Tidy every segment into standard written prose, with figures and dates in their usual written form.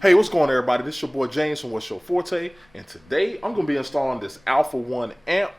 Hey, what's going on, everybody? This is your boy James from What's Your Forte, and today I'm going to be installing this Alpha 1 amp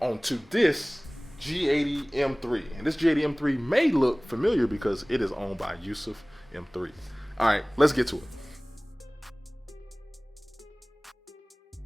onto this G80 M3. And this G80 M3 may look familiar because it is owned by Yusuf M3. Alright, let's get to it.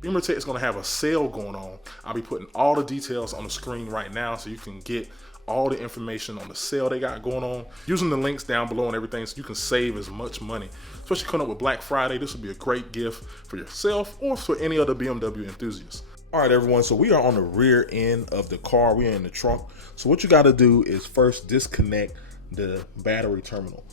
BimmerTech is going to have a sale going on. I'll be putting all the details on the screen right now so you can get all the information on the sale they got going on using the links down below and everything, so you can save as much money. Especially coming up with Black Friday, this would be a great gift for yourself or for any other BMW enthusiast. All right, everyone, so we are on the rear end of the car. We are in the trunk. So what you got to do is first disconnect the battery terminal.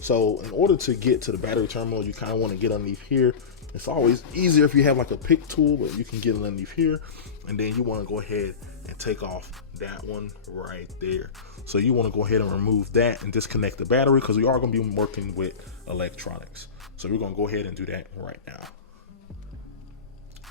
So in order to get to the battery terminal, you kind of want to get underneath here. It's always easier if you have like a pick tool, but you can get underneath here, and then you want to go ahead and take off that one right there. So you want to go ahead and remove that and disconnect the battery, because we are going to be working with electronics. So we're going to go ahead and do that right now.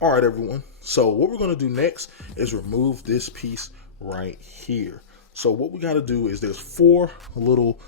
All right, everyone. So what we're going to do next is remove this piece right here. So what we got to do is there's four little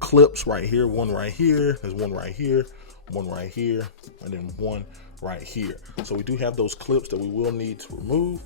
clips right here. One right here. There's one right here. One right here, and then one right here. So we do have those clips that we will need to remove,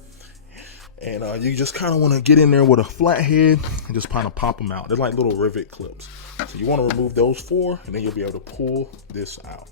and you just kind of want to get in there with a flathead and just kind of pop them out. They're like little rivet clips. So you want to remove those four, and then you'll be able to pull this out.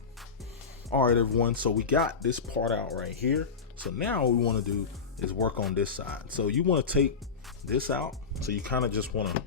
All right, everyone, so we got this part out right here. So now what we want to do is work on this side. So you want to take this out. So you kind of just want to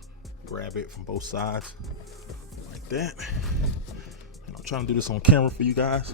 grab it from both sides like that. I'm trying to do this on camera for you guys,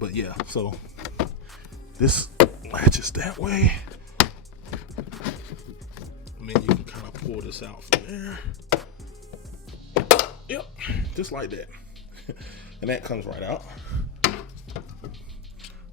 but yeah, so this latches that way, and then you can kind of pull this out from there. Yep, just like that. And that comes right out.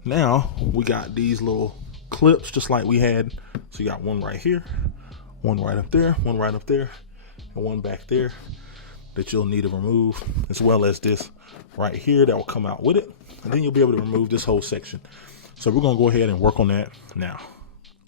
Now we got these little clips just like we had. So you got one right here, one right up there, one right up there, and one back there that you'll need to remove, as well as this right here that will come out with it, and then you'll be able to remove this whole section. So we're gonna go ahead and work on that now.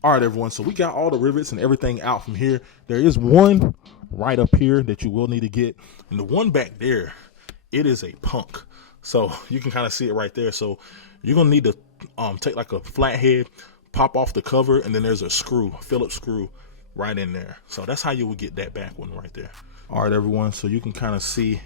All right, everyone, so we got all the rivets and everything out from here. There is one right up here that you will need to get, and the one back there, it is a punk. So you can kind of see it right there. So you're gonna need to take like a flathead, pop off the cover, and then there's a screw, a Phillips screw right in there. So that's how you would get that back one right there. All right, everyone, so you can kind of see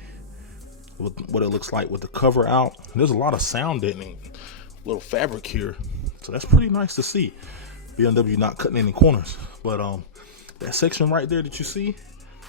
what it looks like with the cover out. And there's a lot of sound deadening, little fabric here, so that's pretty nice to see. BMW not cutting any corners, but that section right there that you see,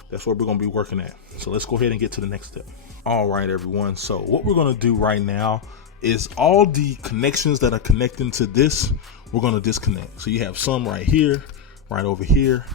that's where we're going to be working at. So let's go ahead and get to the next step. All right, everyone, so what we're going to do right now is all the connections that are connecting to this, we're going to disconnect. So you have some right here, right over here,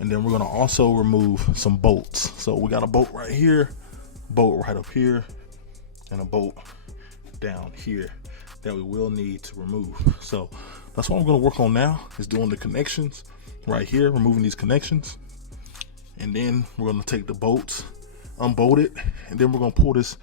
and then we're going to also remove some bolts. So we got a bolt right here, bolt right up here, and a bolt down here that we will need to remove. So that's what I'm going to work on now, is doing the connections right here, removing these connections. And then we're going to take the bolts, unbolt it, and then we're going to pull this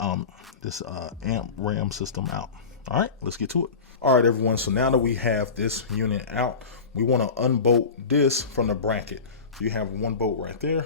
amp RAM system out. All right, let's get to it. All right, everyone, so now that we have this unit out, we want to unbolt this from the bracket. So you have one bolt right there,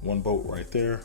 one bolt right there,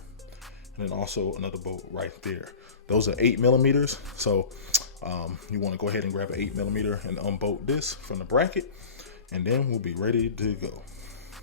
and then also another bolt right there. Those are 8mm. So you want to go ahead and grab an 8mm and unbolt this from the bracket, and then we'll be ready to go.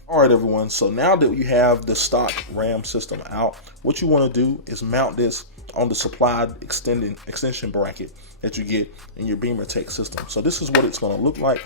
All right, everyone, so now that you have the stock RAM system out, what you want to do is mount this on the supplied extension bracket that you get in your BimmerTech system. So this is what it's going to look like.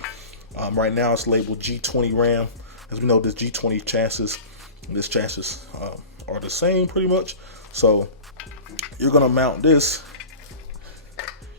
Right now it's labeled G20 RAM. As we know, this G20 chassis and this chassis are the same pretty much. So you're going to mount this.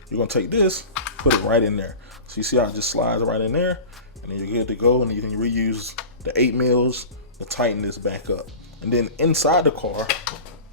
You're going to take this, put it right in there. So you see how it just slides right in there, and then you're good to go, and you can reuse the 8mm to tighten this back up. And then inside the car,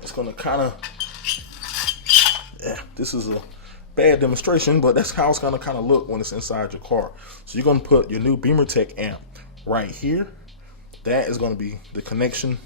it's going to kind of, this is a bad demonstration, but that's how it's going to kind of look when it's inside your car. So you're going to put your new BimmerTech amp right here. That is going to be the connection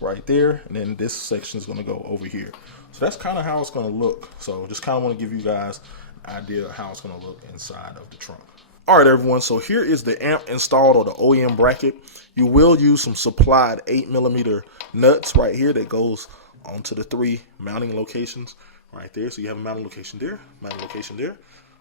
right there, and then this section is going to go over here. So that's kind of how it's going to look. So just kind of want to give you guys an idea of how it's going to look inside of the trunk. All right, everyone, so here is the amp installed, or the OEM bracket. You will use some supplied 8mm nuts right here that goes onto the 3 mounting locations right there. So you have a mounting location there, mounting location there,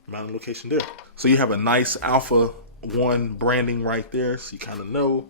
mounting location there. So you have a nice Alpha 1 branding right there, so you kind of know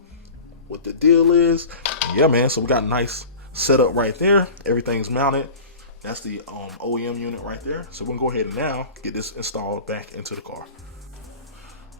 what the deal is. Yeah, man, so we got a nice setup right there. Everything's mounted. That's the OEM unit right there. So we're gonna go ahead and now get this installed back into the car.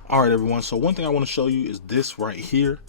All right, everyone, so one thing I want to show you is this right here.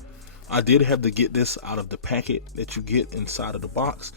I did have to get this out of the packet that you get inside of the box,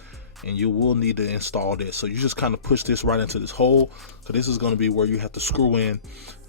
and you will need to install this. So you just kind of push this right into this hole. So this is going to be where you have to screw in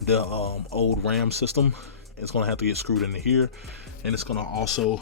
the old RAM system. It's going to have to get screwed into here, and it's going to also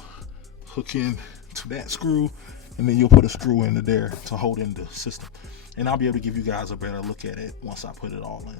hook in to that screw, and then you'll put a screw into there to hold in the system. And I'll be able to give you guys a better look at it once I put it all in.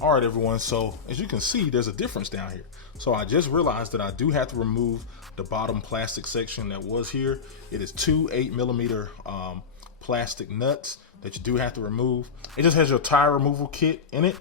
All right, everyone, so as you can see, there's a difference down here. So I just realized that I do have to remove the bottom plastic section that was here. It is 2 8mm plastic nuts that you do have to remove. It just has your tire removal kit in it.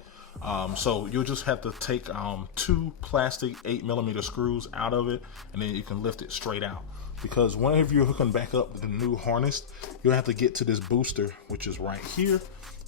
So you'll just have to take 2 plastic 8mm screws out of it, and then you can lift it straight out. Because whenever you're hooking back up the new harness, you'll have to get to this booster, which is right here,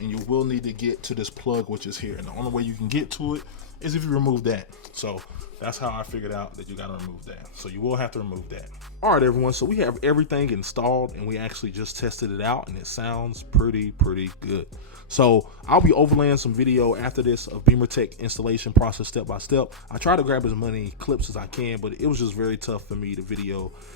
and you will need to get to this plug, which is here. And the only way you can get to it is if you remove that. So that's how I figured out that you gotta remove that. So you will have to remove that. All right, everyone, so we have everything installed, and we actually just tested it out, and it sounds pretty good. So I'll be overlaying some video after this of BimmerTech installation process step by step. I try to grab as many clips as I can, but it was just very tough for me to video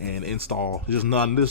and install. There's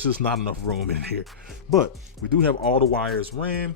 just not enough room in here. But we do have all the wires ran.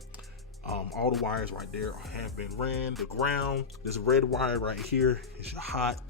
All the wires right there have been ran. The ground, this red wire right here is your hot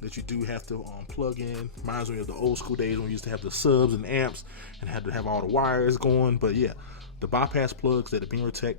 that you do have to plug in. Reminds me of the old school days when we used to have the subs and amps and had to have all the wires going. But yeah, the bypass plugs that the BimmerTech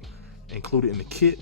included in the kit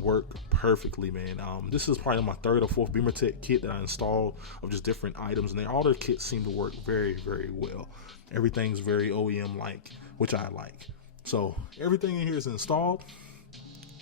work perfectly, man. This is probably my 3rd or 4th BimmerTech kit that I installed of just different items, and all their kits seem to work very well. Everything's very OEM like, which I like. So everything in here is installed.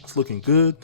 It's looking good.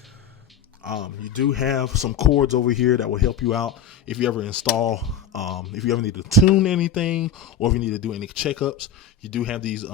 You do have some cords over here that will help you out if you ever install, if you ever need to tune anything, or if you need to do any checkups. You do have these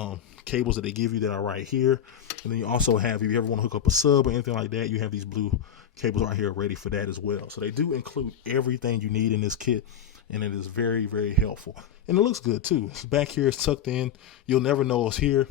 cables that they give you that are right here. And then you also have, if you ever want to hook up a sub or anything like that, you have these blue cables right here ready for that as well. So they do include everything you need in this kit, and it is very helpful. And it looks good too. It's back here, it's tucked in. You'll never know it's here,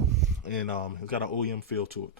and it's got an OEM feel to it.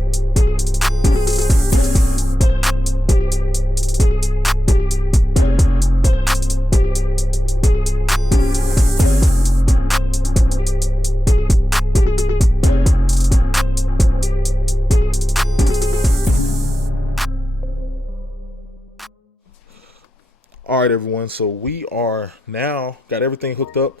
All right, everyone, so we are now got everything hooked up,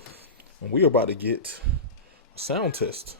and we are about to get a sound test.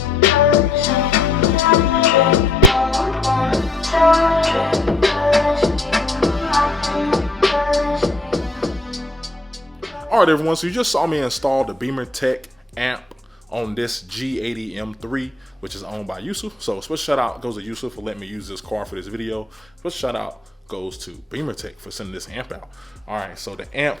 All right, everyone, so you just saw me install the BimmerTech amp on this G80 M3, which is owned by Yusuf. So special shout out goes to Yusuf for letting me use this car for this video. Special shout out goes to BimmerTech for sending this amp out. All right, so the amp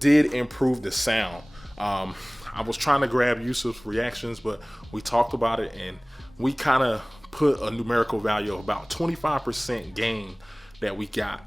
did improve the sound. I was trying to grab Yusuf's reactions, but we talked about it, and we kind of put a numerical value of about 25% gain that we got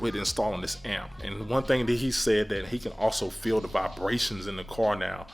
with installing this amp. And one thing that he said, that he can also feel the vibrations in the car now,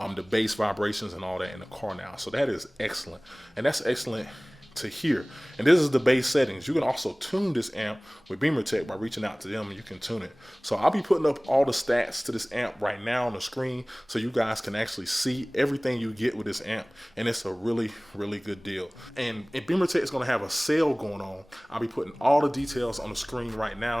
the bass vibrations and all that in the car now. So that is excellent, and that's excellent to hear. And this is the bass settings. You can also tune this amp with BimmerTech by reaching out to them, and you can tune it. So I'll be putting up all the stats to this amp right now on the screen, so you guys can actually see everything you get with this amp, and it's a really good deal. And BimmerTech is going to have a sale going on. I'll be putting all the details on the screen right now,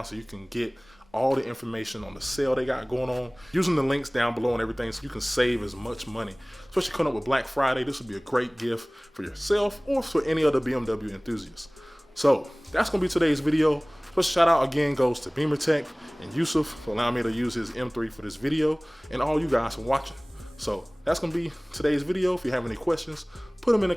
so you can get all the information on the sale they got going on using the links down below and everything, so you can save as much money. Especially coming up with Black Friday, this would be a great gift for yourself or for any other BMW enthusiast. So that's gonna be today's video. Special shout out again goes to BimmerTech and Yusuf for allowing me to use his M3 for this video, and all you guys for watching. So that's gonna be today's video. If you have any questions, put them in the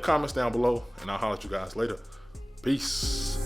comments down below, and I'll holler at you guys later. Peace.